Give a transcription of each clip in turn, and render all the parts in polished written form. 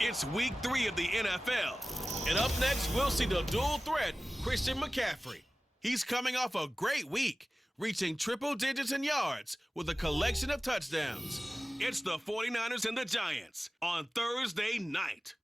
It's week 3 of the NFL. And up next, we'll see the dual threat, Christian McCaffrey. He's coming off a great week, reaching triple digits in yards with a collection of touchdowns. It's the 49ers and the Giants on Thursday night.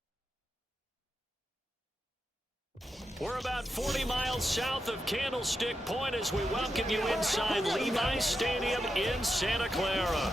We're about 40 miles south of Candlestick Point as we welcome you inside Levi's Stadium in Santa Clara.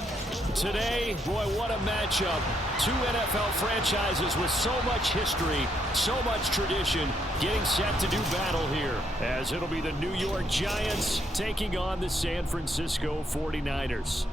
Today, boy, what a matchup. Two NFL franchises with so much history, so much tradition, getting set to do battle here, as it'll be the New York Giants taking on the San Francisco 49ers.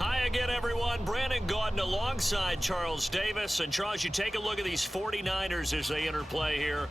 Hi again, everyone. Brandon Gaudin alongside Charles Davis. And Charles, you take a look at these 49ers as they interplay here.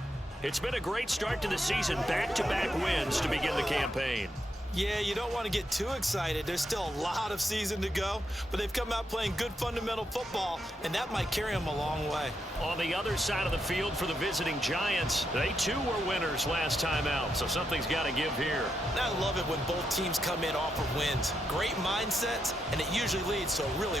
It's been a great start to the season. Back-to-back wins to begin the campaign. Yeah, you don't want to get too excited. There's still a lot of season to go, but they've come out playing good fundamental football, and that might carry them a long way. On the other side of the field for the visiting Giants, they too were winners last time out, so something's got to give here. And I love it when both teams come in off of wins. Great mindsets, and it usually leads to a really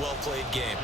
well-played game.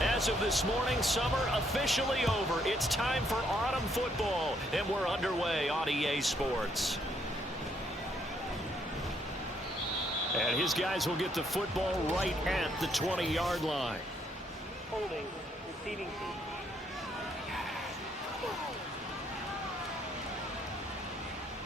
As of this morning, summer officially over. It's time for autumn football, and we're underway on EA Sports. And his guys will get the football right at the 20-yard line. Holding, receiving team.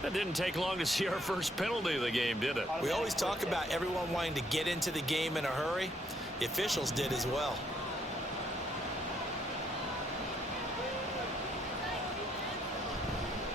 It didn't take long to see our first penalty of the game, did it? We always talk about everyone wanting to get into the game in a hurry. The officials did as well.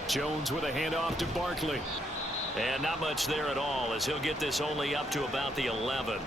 Jones with a handoff to Barkley. And not much there at all as he'll get this only up to about the 11.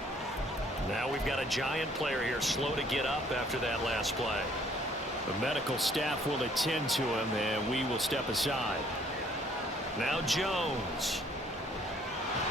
Now we've got a Giant player here slow to get up after that last play. The medical staff will attend to him and we will step aside. Now Jones.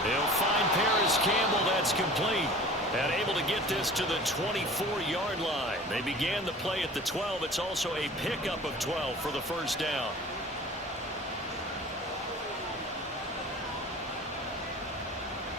He'll find Paris Campbell. That's complete. And able to get this to the 24-yard line. They began the play at the 12. It's also a pickup of 12 for the first down.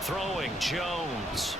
Throwing Jones.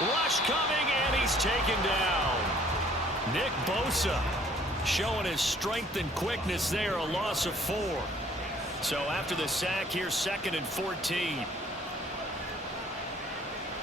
Rush coming, and he's taken down. Nick Bosa showing his strength and quickness there, a loss of 4. So after the sack, here's 2nd and 14.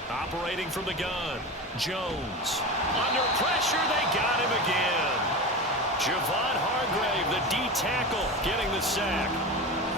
Operating from the gun, Jones. Under pressure, they got him again. Javon Hargrave, the D tackle, getting the sack.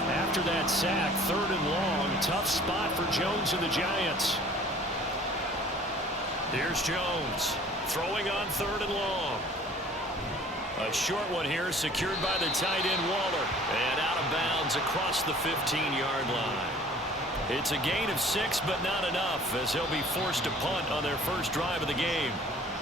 After that sack, 3rd and long, tough spot for Jones and the Giants. Here's Jones, throwing on 3rd and long. A short one here, secured by the tight end Waller, and out of bounds across the 15-yard line. It's a gain of 6, but not enough, as he'll be forced to punt on their first drive of the game.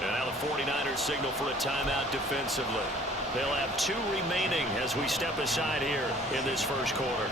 And now the 49ers signal for a timeout defensively. They'll have 2 remaining as we step aside here in this first quarter.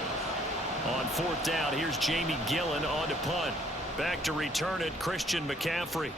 On 4th down, here's Jamie Gillen on to punt. Back to return it, Christian McCaffrey.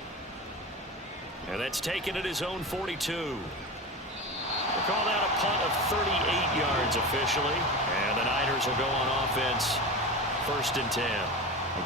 And that's taken at his own 42. They call that a punt of 38 yards officially. And the Niners will go on offense, 1st and 10.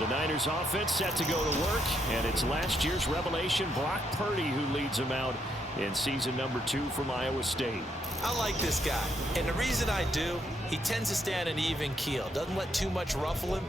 The Niners offense set to go to work, and it's last year's revelation, Brock Purdy, who leads them out in season number 2 from Iowa State. I like this guy, and the reason I do, he tends to stay on an even keel, doesn't let too much ruffle him.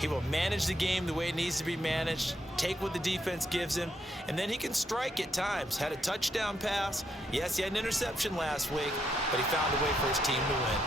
He will manage the game the way it needs to be managed, take what the defense gives him, and then he can strike at times. Had a touchdown pass. Yes, he had an interception last week, but he found a way for his team to win.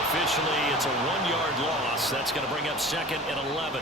Officially, it's a 1-yard loss. That's going to bring up 2nd and 11.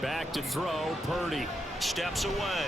Back to throw, Purdy steps away.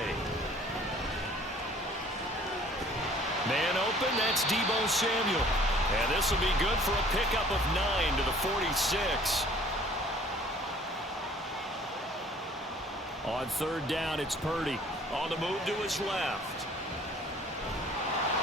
Man open, that's Deebo Samuel. And this will be good for a pickup of 9 to the 46. On 3rd down, it's Purdy. On the move to his left.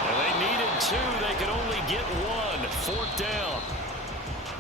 And they needed 2. They could only get 1. 4th down.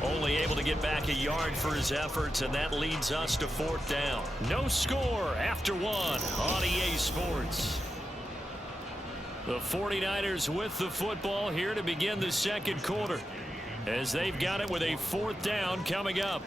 Only able to get back a yard for his efforts, and that leads us to 4th down. No score after 1 on EA Sports. The 49ers with the football here to begin the second quarter, as they've got it with a 4th down coming up.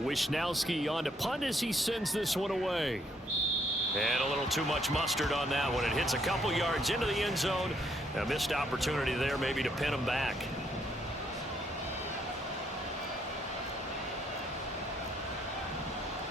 Wisnowski on to punt as he sends this one away. And a little too much mustard on that one. It hits a couple yards into the end zone. A missed opportunity there maybe to pin him back.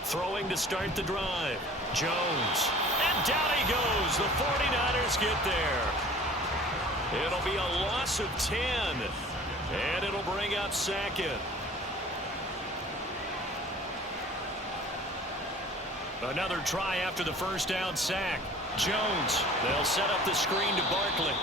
Throwing to start the drive. Jones. And down he goes. The 49ers get there. It'll be a loss of 10. And it'll bring up second. Another try after the first down sack. Jones. They'll set up the screen to Barkley.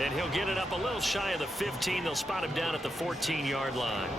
And he'll get it up a little shy of the 15. They'll spot him down at the 14-yard line.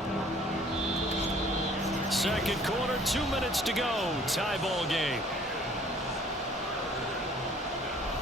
Second quarter, 2 minutes to go. Tie ball game.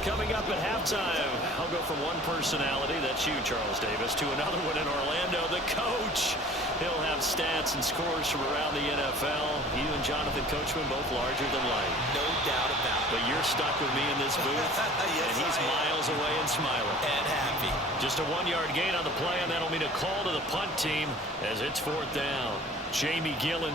Coming up at halftime, I'll go from one personality, that's you, Charles Davis, to another one in Orlando, the coach. He'll have stats and scores from around the NFL. You and Jonathan Coachman both larger than life. No doubt about it. But you're stuck with me in this booth, Yes, and he's miles away and smiling. And happy. Just a 1-yard gain on the play, and that'll mean a call to the punt team as it's fourth down. Jamie Gillen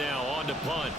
now on to punt.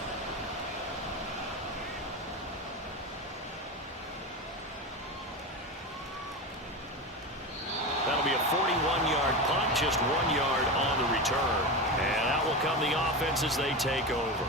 That'll be a 41-yard punt, just 1 yard on the return. And out will come the offense as they take over.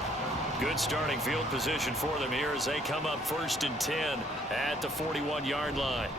Good starting field position for them here as they come up 1st and 10 at the 41-yard line.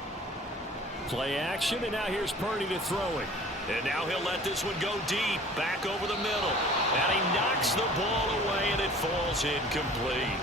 Play action, and now here's Purdy to throw it. And now he'll let this one go deep, back over the middle. And he knocks the ball away, and it falls incomplete.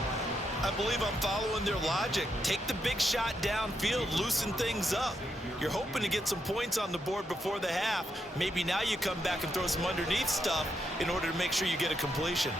I believe I'm following their logic. Take the big shot downfield, loosen things up. You're hoping to get some points on the board before the half. Maybe now you come back and throw some underneath stuff in order to make sure you get a completion.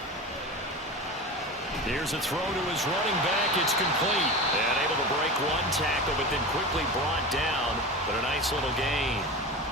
Here's a throw to his running back. It's complete. And able to break one tackle, but then quickly brought down. But a nice little gain.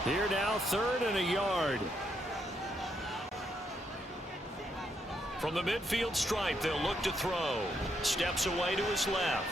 Here now, 3rd and a yard. From the midfield stripe, they'll look to throw. Steps away to his left.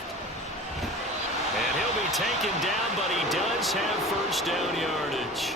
And he'll be taken down, but he does have first down yardage.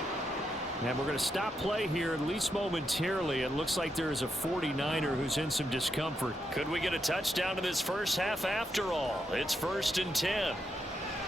And we're going to stop play here, at least momentarily. It looks like there is a 49er who's in some discomfort. Could we get a touchdown in this first half after all? It's 1st and 10.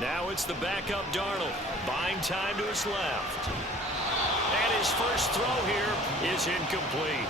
Now it's the backup Darnold, buying time to his left. And his first throw here is incomplete.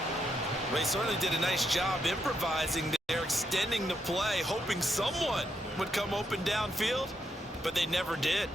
They certainly did a nice job improvising there, extending the play, hoping someone would come open downfield, but they never did.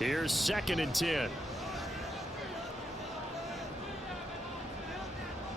Here's 2nd and 10.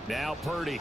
Now Purdy.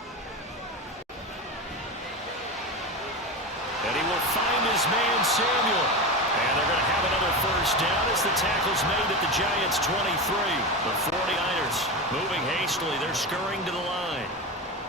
And he will find his man Samuel. And they're going to have another first down as the tackle's made at the Giants' 23. The 49ers moving hastily. They're scurrying to the line.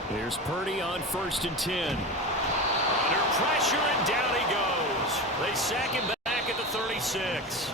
Here's Purdy on 1st and 10. Under pressure, and down he goes. They sack him back at the 36.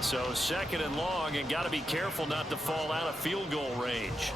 So 2nd and long, and got to be careful not to fall out of field goal range.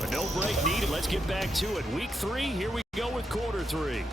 But no break needed. Let's get back to it. Week 3, here we go with quarter 3.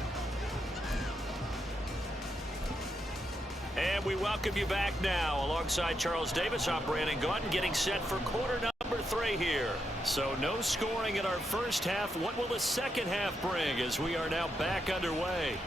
And we welcome you back now. Alongside Charles Davis, I'm Brandon Gaudin, getting set for quarter number 3 here. So no scoring in our first half. What will the second half bring as we are now back underway?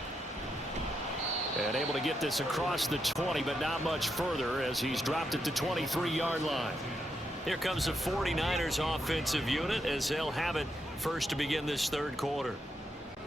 And able to get this across the 20, but not much further as he's dropped at the 23-yard line. Here comes the 49ers offensive unit as they'll have it first to begin this 3rd quarter.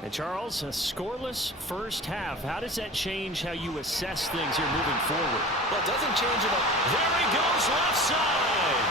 And Charles, a scoreless first half. How does that change how you assess things here moving forward? Well, it doesn't change it up. There he goes, left side.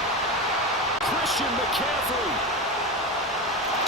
Christian McCaffrey.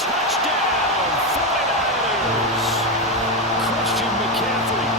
Touchdown, 49ers. Christian McCaffrey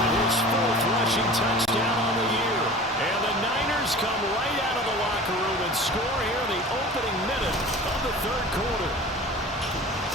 with his 4th rushing touchdown on the year. And the Niners come right out of the locker room and score here in the opening minute of the 3rd quarter.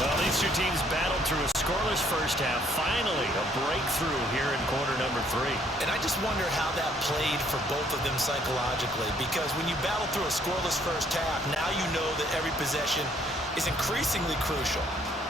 Well, these two teams battled through a scoreless first half. Finally, a breakthrough here in quarter number 3. And I just wonder how that played for both of them psychologically, because when you battle through a scoreless first half, now you know that every possession is increasingly crucial.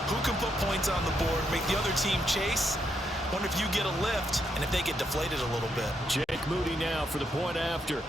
Who can put points on the board, make the other team chase? Wonder if you get a lift and if they get deflated a little bit. Jake Moody now for the point after.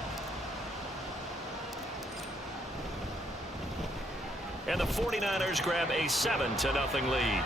And the 49ers grab a 7-0 lead.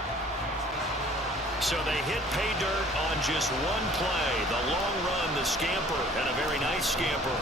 So they hit pay dirt on just one play. The long run, the scamper, and a very nice scamper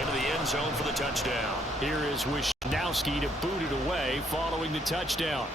into the end zone for the touchdown. Here is Wisnowski to boot it away following the touchdown.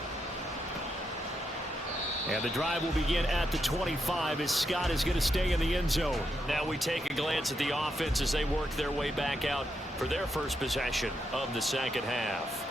And the drive will begin at the 25 as Scott is going to stay in the end zone. Now we take a glance at the offense as they work their way back out for their first possession of the second half.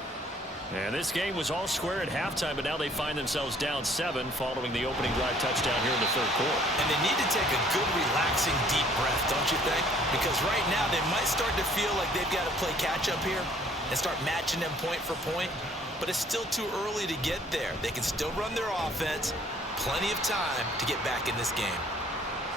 And this game was all square at halftime, but now they find themselves down 7 following the opening drive touchdown here in the third quarter. And they need to take a good, relaxing, deep breath, don't you think? Because right now they might start to feel like they've got to play catch-up here and start matching them point for point. But it's still too early to get there. They can still run their offense. Plenty of time to get back in this game.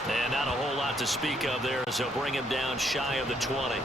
And not a whole lot to speak of there as they'll bring him down shy of the 20.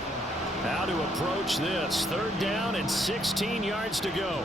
How to approach this. 3rd down and 16 yards to go.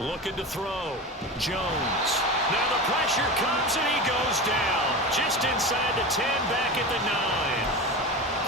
Looking to throw. Jones. Now the pressure comes and he goes down. Just inside the 10, back at the 9.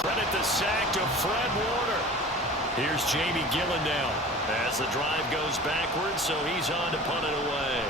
Credit the sack to Fred Warner. Here's Jamie Gillen as the drive goes backwards, so he's on to punt it away.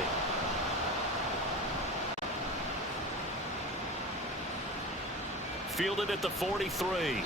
Fielded at the 43.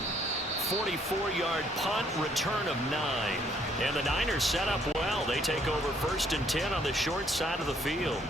44-yard punt, return of 9. And the Niners set up well. They take over 1st and 10 on the short side of the field.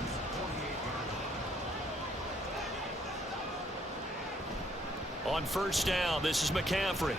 On 1st down, this is McCaffrey.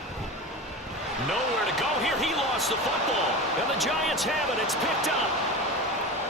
Nowhere to go here. He lost the football. And the Giants have it. It's picked up.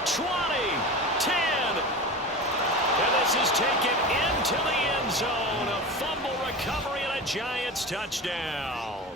20, 10. And this is taken into the end zone. A fumble recovery and a Giants touchdown.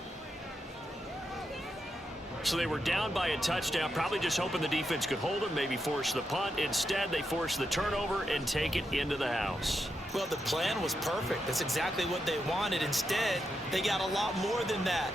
So they were down by a touchdown, probably just hoping the defense could hold them, maybe force the punt. Instead, they force the turnover and take it into the house. Well, the plan was perfect. That's exactly what they wanted. Instead, they got a lot more than that.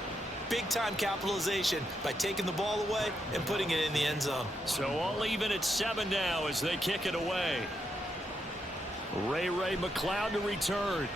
Big-time capitalization by taking the ball away and putting it in the end zone. So all even at 7 now as they kick it away. Ray McCloud to return.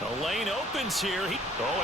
The lane opens here. And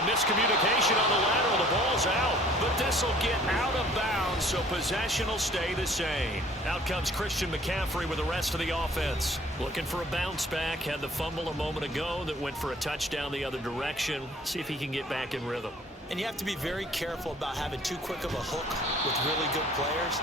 miscommunication on the lateral. The ball's out. But this will get out of bounds, so possession will stay the same. Out comes Christian McCaffrey with the rest of the offense. Looking for a bounce back. Had the fumble a moment ago that went for a touchdown the other direction. See if he can get back in rhythm. And you have to be very careful about having too quick of a hook with really good players.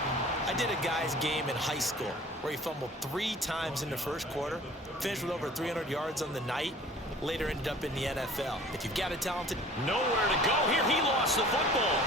I did a guy's game in high school where he fumbled 3 times in the first quarter, finished with over 300 yards on the night, later ended up in the NFL. If you've got a talented... Nowhere to go here. He lost the football.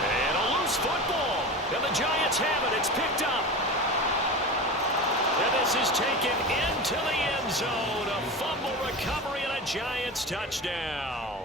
And a loose football. And the Giants have it. It's picked up. And this is taken into the end zone. A fumble recovery and a Giants touchdown.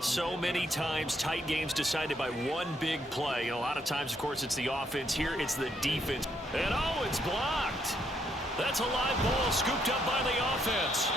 So many times tight games decided by one big play. And a lot of times, of course, it's the offense. Here, it's the defense. And it's blocked. That's a live ball scooped up by the offense.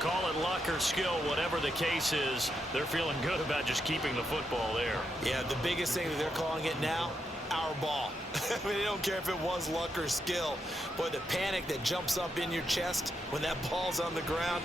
Call it luck or skill, whatever the case is, they're feeling good about just keeping the football there. Yeah, the biggest thing that they're calling it now, our ball. I mean, they don't care if it was luck or skill. Boy, the panic that jumps up in your chest when that ball's on the ground,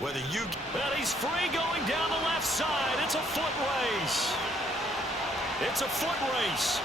whether you... And he's free going down the left side. It's a foot race. It's a foot race.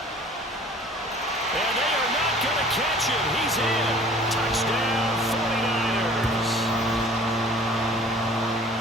And they are not going to catch him. He's in. Touchdown, 49ers.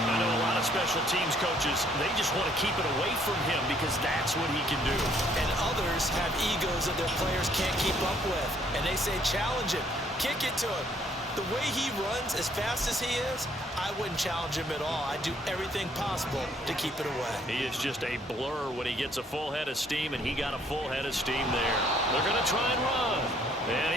I know a lot of special teams coaches, they just want to keep it away from him because that's what he can do. And others have egos that their players can't keep up with. And they say, challenge him. Kick it to him. The way he runs, as fast as he is, I wouldn't challenge him at all. I'd do everything possible to keep it away. He is just a blur when he gets a full head of steam, and he got a full head of steam there. They're going to try and run. And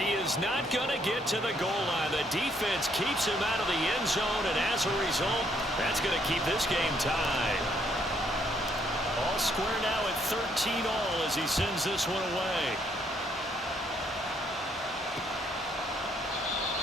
he is not going to get to the goal line. The defense keeps him out of the end zone, and as a result, that's going to keep this game tied. All square now at 13-all as he sends this one away.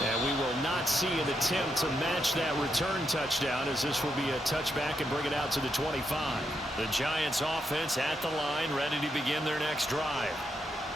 And we will not see an attempt to match that return touchdown, as this will be a touchback and bring it out to the 25. The Giants offense at the line, ready to begin their next drive.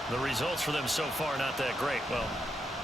The results for them so far not that great. Well,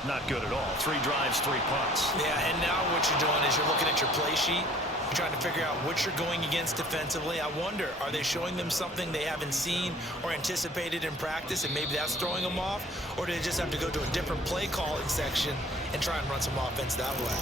not good at all. 3 drives, 3 punts. Yeah, and now what you're doing is you're looking at your play sheet. You're trying to figure out what you're going against defensively. I wonder, are they showing them something they haven't seen or anticipated in practice, and maybe that's throwing them off? Or do they just have to go to a different play calling section and try and run some offense that way?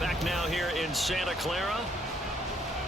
Back now here in Santa Clara.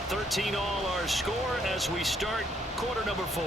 13 all our score as we start quarter number 4.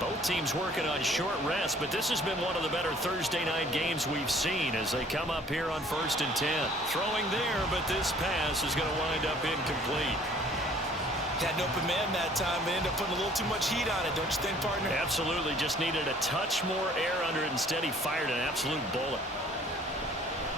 Both teams working on short rest, but this has been one of the better Thursday night games we've seen as they come up here on 1st and 10. Throwing there, but this pass is going to wind up incomplete. Had an open man that time, but ended up putting a little too much heat on it, don't you think, partner? Absolutely. Just needed a touch more air under it. Instead, he fired an absolute bullet.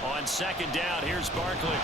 On 2nd down, here's Barkley.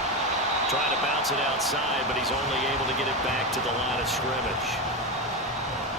Trying to bounce it outside, but he's only able to get it back to the line of scrimmage.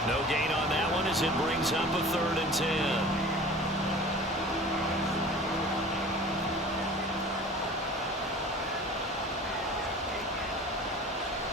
No gain on that one as it brings up a 3rd and 10.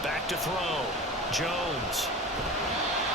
Back to throw. Jones.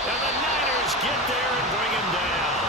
And the Niners get there and bring him down.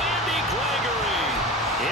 Randy Gregory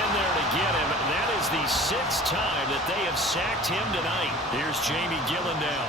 in there to get him. That is the 6th time that they have sacked him tonight. Here's Jamie Gillendow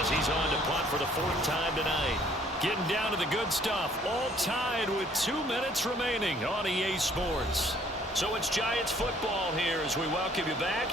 as he's on to punt for the 4th time tonight. Getting down to the good stuff. All tied with 2 minutes remaining on EA Sports. So it's Giants football here as we welcome you back.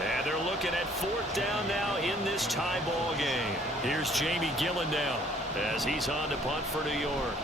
And they're looking at 4th down now in this tie ball game. Here's Jamie Gillendow as he's on to punt for New York.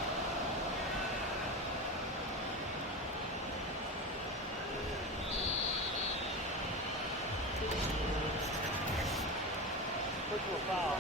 Personal foul.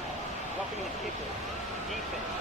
Roughing the kicker. Defense.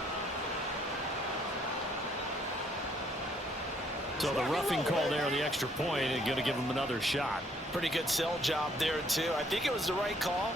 So the roughing call there on the extra point is going to give him another shot. Pretty good sell job there, too. I think it was the right call,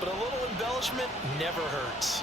but a little embellishment never hurts.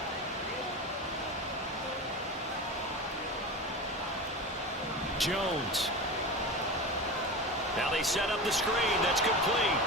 Jones. Now they set up the screen. That's complete.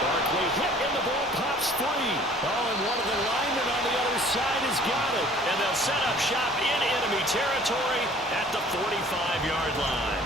Barkley hit and the ball pops free. Oh, and one of the linemen on the other side has got it. And they'll set up shop in enemy territory at the 45-yard line.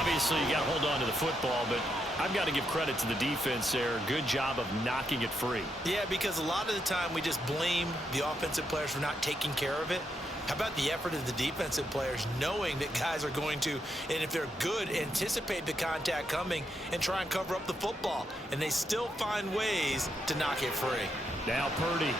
Obviously, you got to hold on to the football, but I've got to give credit to the defense there. Good job of knocking it free. Yeah, because a lot of the time we just blame the offensive players for not taking care of it. How about the effort of the defensive players knowing that guys are going to, and if they're good, anticipate the contact coming and try and cover up the football. And they still find ways to knock it free. Now Purdy.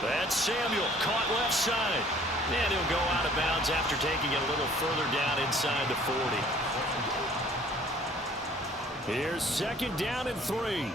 That's Samuel caught left side. And he'll go out of bounds after taking it a little further down inside the 40. Here's 2nd down and 3.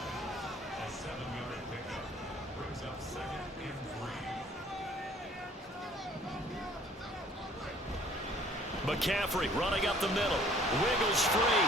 McCaffrey running up the middle. Wiggles free.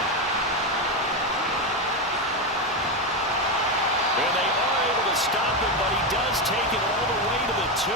And they are able to stop him, but he does take it all the way to the 2.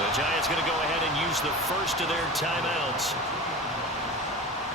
The Giants going to go ahead and use the first of their timeouts,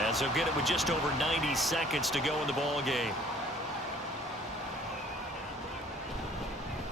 as they'll get it with just over 90 seconds to go in the ball game.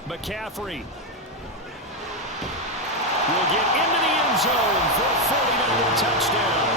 McCaffrey will get into the end zone for a 49er touchdown.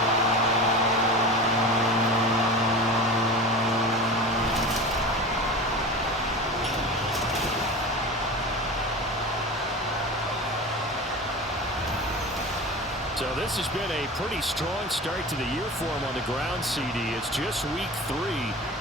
So this has been a pretty strong start to the year for him on the ground, CD. It's just week 3.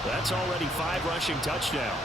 That's already 5 rushing touchdowns.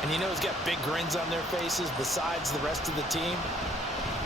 And you know he's got big grins on their faces besides the rest of the team.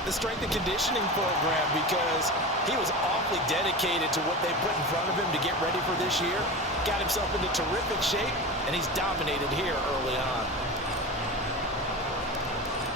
The strength and conditioning program, because he was awfully dedicated to what they put in front of him to get ready for this year. Got himself into terrific shape, and he's dominated here early on.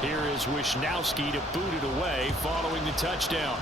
Here is Wisnowski to boot it away following the touchdown.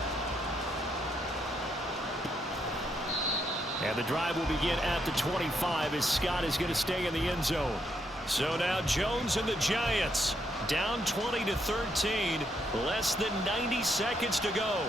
And the drive will begin at the 25 as Scott is going to stay in the end zone. So now Jones and the Giants down 20-13, less than 90 seconds to go.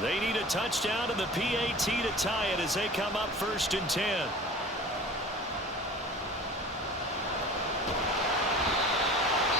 They need a touchdown and the PAT to tie it as they come up 1st and 10.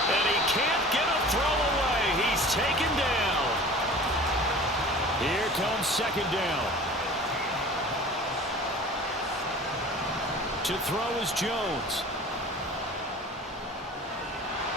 And he can't get a throw away. He's taken down. Here comes 2nd down. To throw is Jones.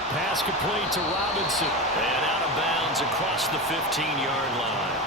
Pass complete to Robinson. And out of bounds across the 15-yard line.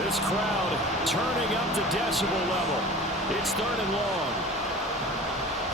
This crowd turning up the decibel level. It's 3rd and long.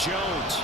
Jones.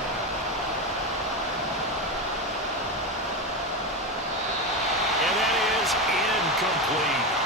And that is incomplete.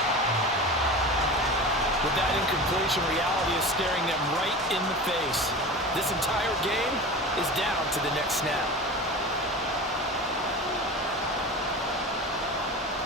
With that incompletion, reality is staring them right in the face. This entire game is down to the next snap.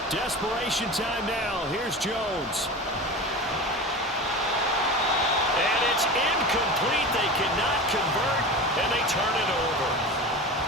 Desperation time now. Here's Jones. And it's incomplete. They cannot convert, and they turn it over.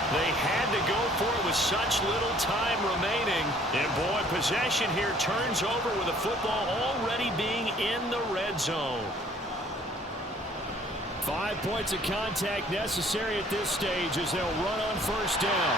They had to go for it with such little time remaining. And boy, possession here turns over with the football already being in the red zone. 5 points of contact necessary at this stage as they'll run on 1st down.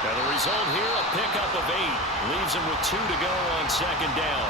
Now the result here, a pickup of 8. Leaves them with 2 to go on 2nd down.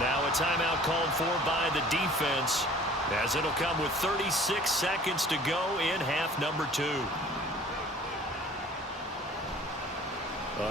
Now a timeout called for by the defense, as it'll come with 36 seconds to go in half number 2.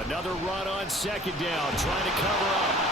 Another run on 2nd down, trying to cover up.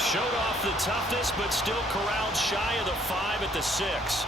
Showed off the toughness, but still corralled shy of the 5 at the 6.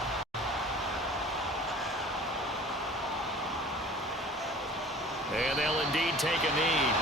And they'll indeed take a knee.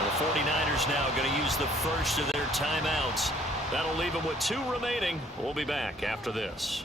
The 49ers now going to use the first of their timeouts. That'll leave them with 2 remaining. We'll be back after this.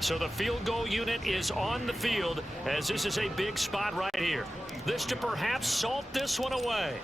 So the field goal unit is on the field, as this is a big spot right here. This to perhaps salt this one away.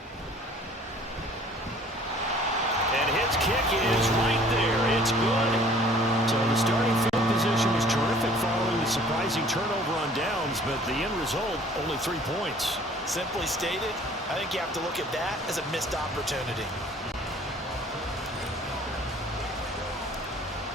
And his kick is right there. It's good. So the starting field position was terrific following the surprising turnover on downs, but the end result, only 3 points. Simply stated, I think you have to look at that as a missed opportunity.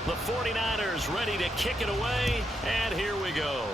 The 49ers ready to kick it away, and here we go.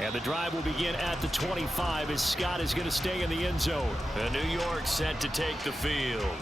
And the drive will begin at the 25 as Scott is going to stay in the end zone. And New York set to take the field.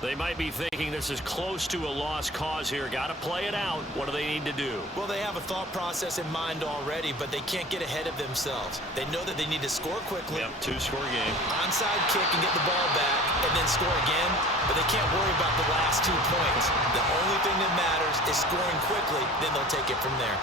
They might be thinking this is close to a lost cause here. Got to play it out. What do they need to do? Well, they have a thought process in mind already, but they can't get ahead of themselves. They know that they need to score quickly. Yep, 2-score game. Onside kick and get the ball back and then score again, but they can't worry about the last 2 points. The only thing that matters is scoring quickly, then they'll take it from there.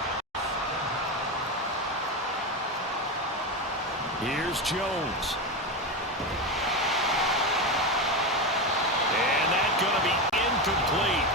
Here's Jones. And that's going to be incomplete.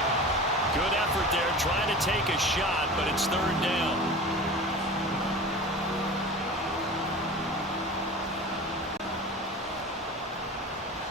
Good effort there trying to take a shot, but it's 3rd down.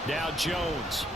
Now Jones.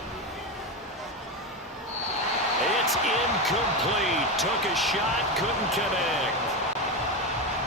It's incomplete. Took a shot, couldn't connect.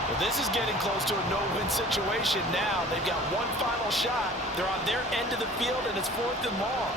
Well, this is getting close to a no-win situation now. They've got one final shot. They're on their end of the field, and it's 4th and long.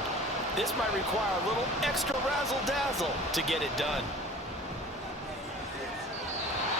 This might require a little extra razzle-dazzle to get it done.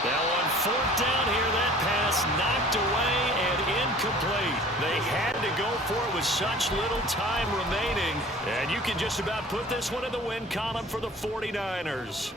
Now on 4th down here, that pass knocked away and incomplete. They had to go for it with such little time remaining. And you can just about put this one in the win column for the 49ers.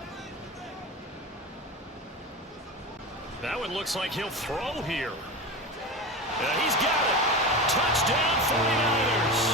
That one looks like he'll throw here. He's got it. Touchdown 49ers.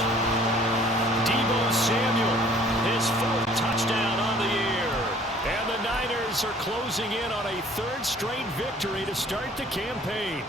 Deebo Samuel, his 4th touchdown on the year. And the Niners are closing in on a 3rd straight victory to start the campaign.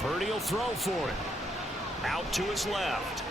Purdy will throw for it. Out to his left.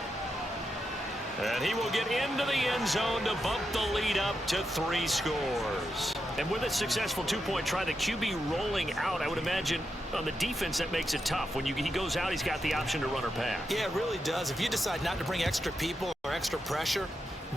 And he will get into the end zone to bump the lead up to 3 scores. And with a successful 2-point try, the QB rolling out, I would imagine on the defense that makes it tough. When he goes out, he's got the option to run or pass. Yeah, it really does. If you decide not to bring extra people or extra pressure,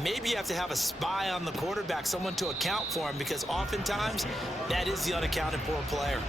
maybe you have to have a spy on the quarterback, someone to account for him, because oftentimes that is the unaccounted for player.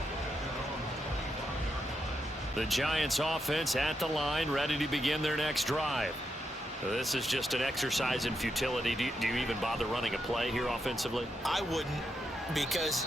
The Giants offense at the line, ready to begin their next drive. This is just an exercise in futility. Do you even bother running a play here offensively? I wouldn't, because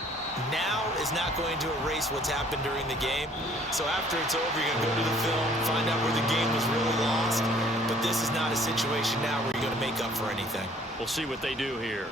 now is not going to erase what's happened during the game. So after it's over, you're going to go to the film, find out where the game was really lost. But this is not a situation now where you're going to make up for anything. We'll see what they do here.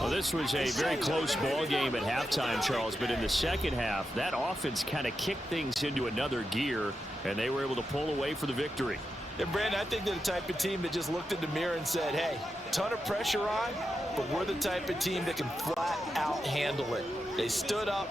Well, this was a very close ball game at halftime, Charles, but in the second half, that offense kind of kicked things into another gear, and they were able to pull away for the victory. And Brandon, I think they're the type of team that just looked in the mirror and said, hey, ton of pressure on, but we're the type of team that can flat out handle it. They stood up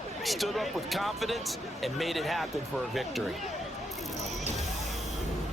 with confidence, and made it happen for a victory.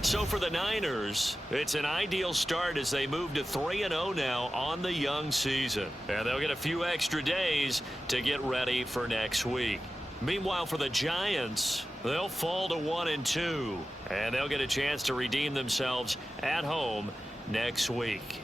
So for the Niners, it's an ideal start as they move to 3-0 now on the young season. And they'll get a few extra days to get ready for next week. Meanwhile, for the Giants, they'll fall to 1-2, and they'll get a chance to redeem themselves at home next week.